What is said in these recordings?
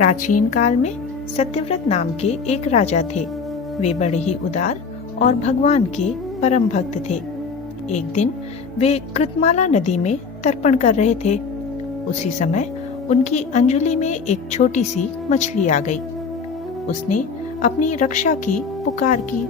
प्राचीन काल में सत्यव्रत नाम के एक राजा थे। वे बड़े ही उदार और भगवान के परम भक्त थे। एक दिन वे कृतमाला नदी में तर्पण कर रहे थे। उसी समय उनकी अंजलि में एक छोटी सी मछली आ गई। उसने अपनी रक्षा की पुकार की।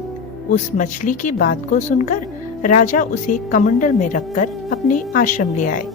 उस मछली की बात को सुनकर राजा उसे कमंडल में रखकर अपने आश्रम ले आए।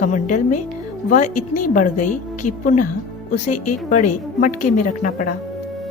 कमंडल में वह इतनी बढ़ गई कि पुनः उसे एक बड़े मटके में रखना पड़ा।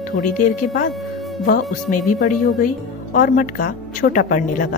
थोड़ी देर के बाद वह उसमें भी बड़ी हो गई और मटका छोटा पड़ने लगा।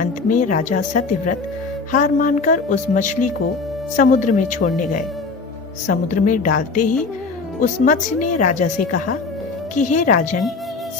अंत में राजा सत्यव्रत हार मानकर उस मछली को समुद्र में छोड़ने गए। समुद्र में डालते ही उस मत्स्य ने राजा से कहा कि हे राजन,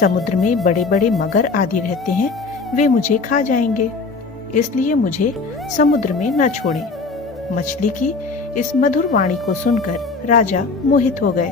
समुद्र में बड़े बड़े मगर आदि रहते हैं, वे मुझे खा जाएंगे, इसलिए मुझे समुद्र में न छोड़ें। मछली की इस मधुर वाणी को सुनकर राजा मोहित हो गए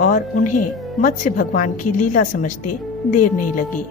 और उन्हें मत्स्य भगवान की लीला समझते देर नहीं लगी।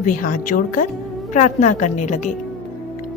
वे हाथ जोड़कर प्रार्थना करने लगे।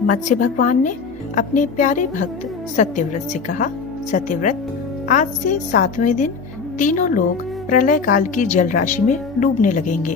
मत्स्य भगवान ने अपने प्यारे भक्त सत्यव्रत से कहा, सत्यव्रत, आज से 7वें दिन तीनों लोग प्रलय काल की जल राशि में डूबने लगेंगे।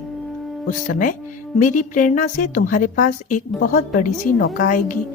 उस समय मेरी प्रेरणा से तुम्हारे पास एक बहुत बड़ी सी नौका आएगी।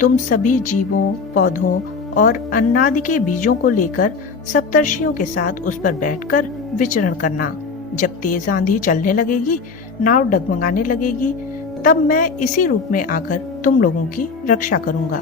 तुम सभी जीवों, पौधों और अन्नादि के बीजों को लेकर सप्तर्षियों के साथ उस पर बैठकर विचरण करना। जब तेज आंधी चलने लगेगी, नाव डगमगाने लगेगी, तब मैं इसी रूप में आकर तुम लोगों की रक्षा करूंगा।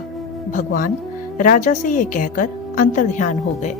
भगवान राजा से ये कहकर अंतर्ध्यान हो गए।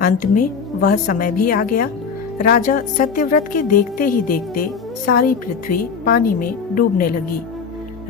अंत में वह समय भी आ गया। राजा सत्यव्रत के देखते ही देखते सारी पृथ्वी पानी में डूबने लगी।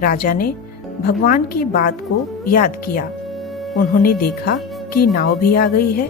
राजा ने भगवान की बात को याद किया। उन्होंने देखा कि नाव भी आ गई है।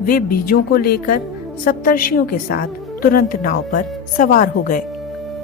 वे बीजों को लेकर सप्तर्षियों के साथ तुरंत नाव पर सवार हो गए।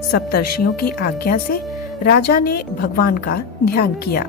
सप्तर्षियों की आज्ञा से राजा ने भगवान का ध्यान किया।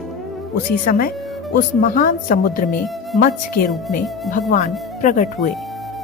उसी समय उस महान समुद्र में मत्स्य के रूप में भगवान प्रकट हुए।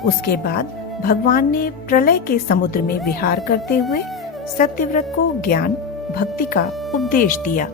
उसके बाद भगवान ने प्रलय के समुद्र में विहार करते हुए सत्यव्रत को ज्ञान भक्ति का उपदेश दिया।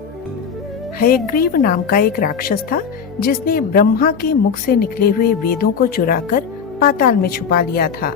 हयग्रीव नाम का एक राक्षस था, जिसने ब्रह्मा के मुख से निकले हुए वेदों को चुराकर पाताल में छुपा लिया था।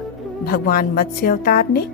भगवान मत्स्य अवतार ने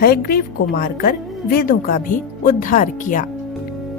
हयग्रीव को मारकर वेदों का भी उद्धार किया।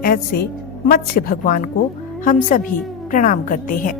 ऐसे मत्स्य भगवान को हम सभी प्रणाम करते हैं।